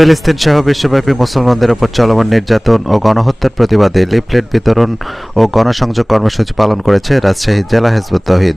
ফিলিস্তিন সহ বিশ্বব্যাপী মুসলমানদের ওপর চলমান নির্যাতন ও গণহত্যার প্রতিবাদে লিফলেট বিতরণ ও গণসংযোগ কর্মসূচি পালন করেছে রাজশাহী জেলা হিজবুত তৌহিদ।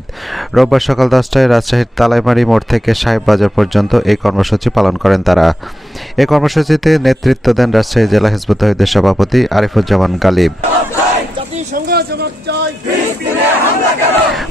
রোববার সকাল 10টায় রাজশাহীর তালাইমারী মোড় থেকে সাহেব বাজার পর্যন্ত এই কর্মসূচি পালন করেন তারা। এই কর্মসূচিতে নেতৃত্ব দেন রাজশাহী জেলা হিজবুত তৌহিদের সভাপতি আরিফুজ্জামান গালিব।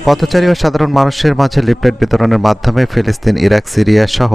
পথচারী ও সাধারণ মানুষের মাঝে লিফলেট বিতরণের মাধ্যমে ফিলিস্তিন, ইরাক, সিরিয়া সহ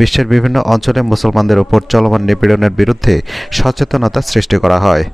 বিশ্বের বিভিন্ন অঞ্চলে মুসলমানদের উপর চলমান নিপীড়নের বিরুদ্ধে সচেতনতা সৃষ্টি করা হয়।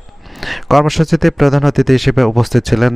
কর্মসূচিতে প্রধান অতিথি হিসেবে উপস্থিত ছিলেন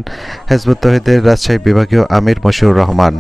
হিজবুত তৌহিদের রাজশাহী বিভাগীয় আমির মশিউর রহমান।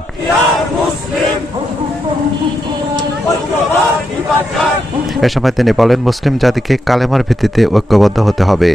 এ সময় তিনি বলেন, মুসলিম জাতিকে কালেমার ভিত্তিতে ঐক্যবদ্ধ হতে হবে।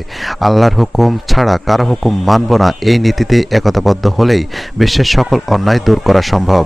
আল্লাহর হুকুম ছাড়া কারো হুকুম মানব না, এই নীতিতে একতাবদ্ধ হলেই বিশ্বের সকল অন্যায় দূর করা সম্ভব।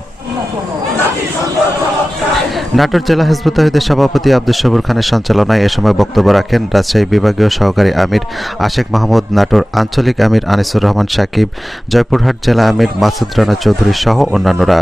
নাটোর জেলা হিজবুত তৌহিদের সভাপতি আব্দুস সবুর খানের সঞ্চালনায় এ সময় বক্তব্য রাখেন রাজশাহী বিভাগীয় সহকারী আমির আশেক মাহমুদ, নাটোর আঞ্চলিক আমির আনিসুর রহমান সাকিব, জয়পুরহাট জেলা আমির মাসুদ রানা চৌধুরী সহ অন্যান্যরা।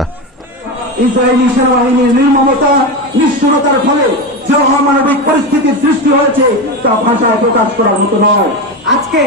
ইসরায়েলি সেনাবাহিনীর নির্মমতা, নিষ্ঠুরতার ফলে যে অমানবিক পরিস্থিতির সৃষ্টি হয়েছে তা ভাষায় প্রকাশ করার মতো নয়। আজকে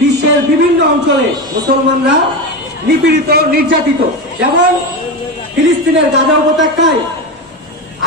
বিশ্বের বিভিন্ন অঞ্চলে মুসলমানরা নিপীড়িত, নির্যাতিত, যেমন ফিলিস্তিনের গাজা উপত্যকায়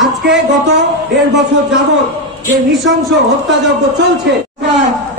আজকে গত 1.5 বছর যাবৎ যে নৃশংস হত্যাযজ্ঞ চলছে।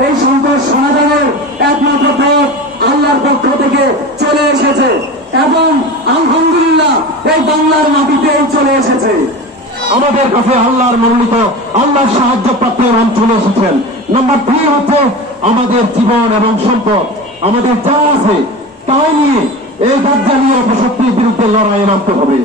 এই সংকট সমাধানের একমাত্র পথ আল্লাহর পক্ষ থেকে চলে এসেছে এবং আলহামদুলিল্লাহ এই বাংলার মাটিতেই চলে এসেছে। আমাদের কাছে আল্লাহর মনোনীত, আল্লাহর সাহায্য প্রাপ্ত চলে এসেছেন। নাম্বার 3 হচ্ছে আমাদের জীবন এবং সম্পদ, আমাদের যা আছে তাই নিয়ে এই দাজ্জালীয় অপশক্তির বিরুদ্ধে লড়াইয়ে নামতে হবে।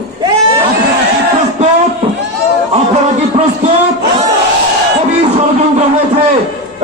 আপনারা কি প্রস্তুত? গভীর ষড়যন্ত্র হয়েছে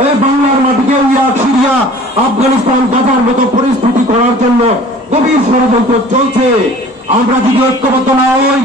এই বাংলার মাটিকে ইরাক, সিরিয়া, আফগানিস্তান, গাজার মতো পরিস্থিতি করার জন্য গভীর ষড়যন্ত্র চলছে। আমরা যদি ঐক্যবদ্ধ না হই,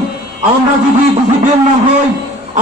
আমরা যদি ডিসিপ্লিন না হই,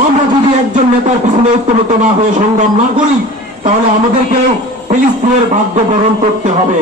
আমরা যদি একজন নেতার পিছনে ঐক্যবদ্ধ না হয়ে সংগ্রাম না করি, তাহলে আমাদেরকেও ফিলিস্তিনের ভাগ্য বরণ করতে হবে।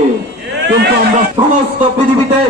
কিন্তু আমরা সমস্ত পৃথিবীতে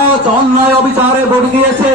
আজ অন্যায় অবিচারে ভরে গিয়েছে।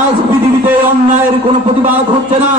আজ পৃথিবীতে অন্যায়ের কোনো প্রতিবাদ হচ্ছে না,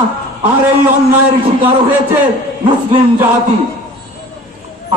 আর এই অন্যায়ের শিকার হয়েছে মুসলিম জাতি।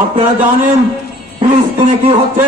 আপনারা জানেন ফিলিস্তিনে কি হচ্ছে,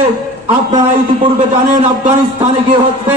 আপনারা ইতিপূর্বে জানেন আফগানিস্তানে কি হচ্ছে,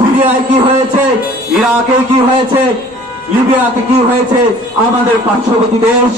সিরিয়ায় কি হয়েছে, ইরাকে কি হয়েছে, লিবিয়াতে কি হয়েছে, আমাদের পার্শ্ববর্তী দেশ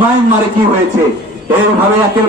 মায়ানমারে কি হয়েছে। এইভাবে একের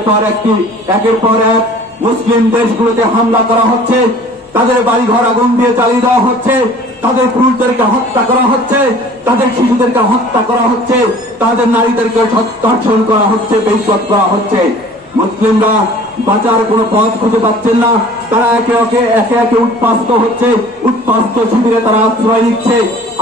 পর এক মুসলিম দেশগুলোতে হামলা করা হচ্ছে, তাদের বাড়িঘর আগুন দিয়ে জ্বালিয়ে দেওয়া হচ্ছে, তাদের পুরুষদেরকে হত্যা করা হচ্ছে, তাদের শিশুদেরকে হত্যা করা হচ্ছে, তাদের নারীদেরকে ধর্ষণ করা হচ্ছে, বেইজ্জত করা হচ্ছে। মুসলিমরা বাঁচার কোনো পথ খুঁজে পাচ্ছেন না, তারা একে একে উৎপাস্ত হচ্ছে, উৎপাস্ত শিবিরে তারা আশ্রয় নিচ্ছে।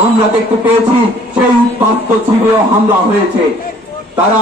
আমরা দেখতে পেয়েছি সেই উৎপাস্ত শিবিরেও হামলা হয়েছে। তারা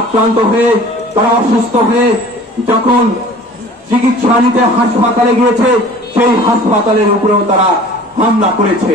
আক্রান্ত হয়ে, তারা অসুস্থ হয়ে যখন চিকিৎসা নিতে হাসপাতালে গিয়েছে, সেই হাসপাতালের উপরেও তারা হামলা করেছে।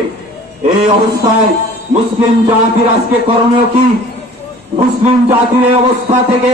এই অবস্থায় মুসলিম জাতির আজকে করণীয় কি? মুসলিম জাতির এই অবস্থা থেকে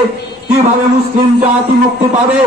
কিভাবে মুসলিম জাতি মুক্তি পাবে?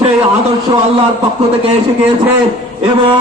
সেই আদর্শ আল্লাহর পক্ষ থেকে এসে গিয়েছে এবং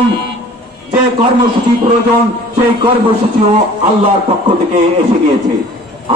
যে কর্মসূচি প্রয়োজন সেই কর্মসূচিও আল্লাহর পক্ষ থেকে এসে গিয়েছে।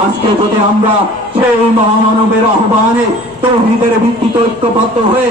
আজকে যদি আমরা সেই মহামানবের আহ্বানে তৌহিদের ভিত্তিতে ঐক্যবদ্ধ হয়ে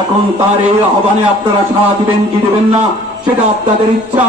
এখন তার এই আহ্বানে আপনারা সাড়া দিবেন কি দেবেন না সেটা আপনাদের ইচ্ছা।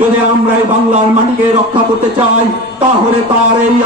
যদি আমরা এই বাংলার মাটিকে রক্ষা করতে চাই তাহলে তার এই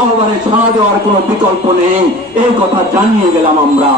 আহ্বানে সাড়া দেওয়ার কোনো বিকল্প নেই, এই কথা জানিয়ে গেলাম আমরা।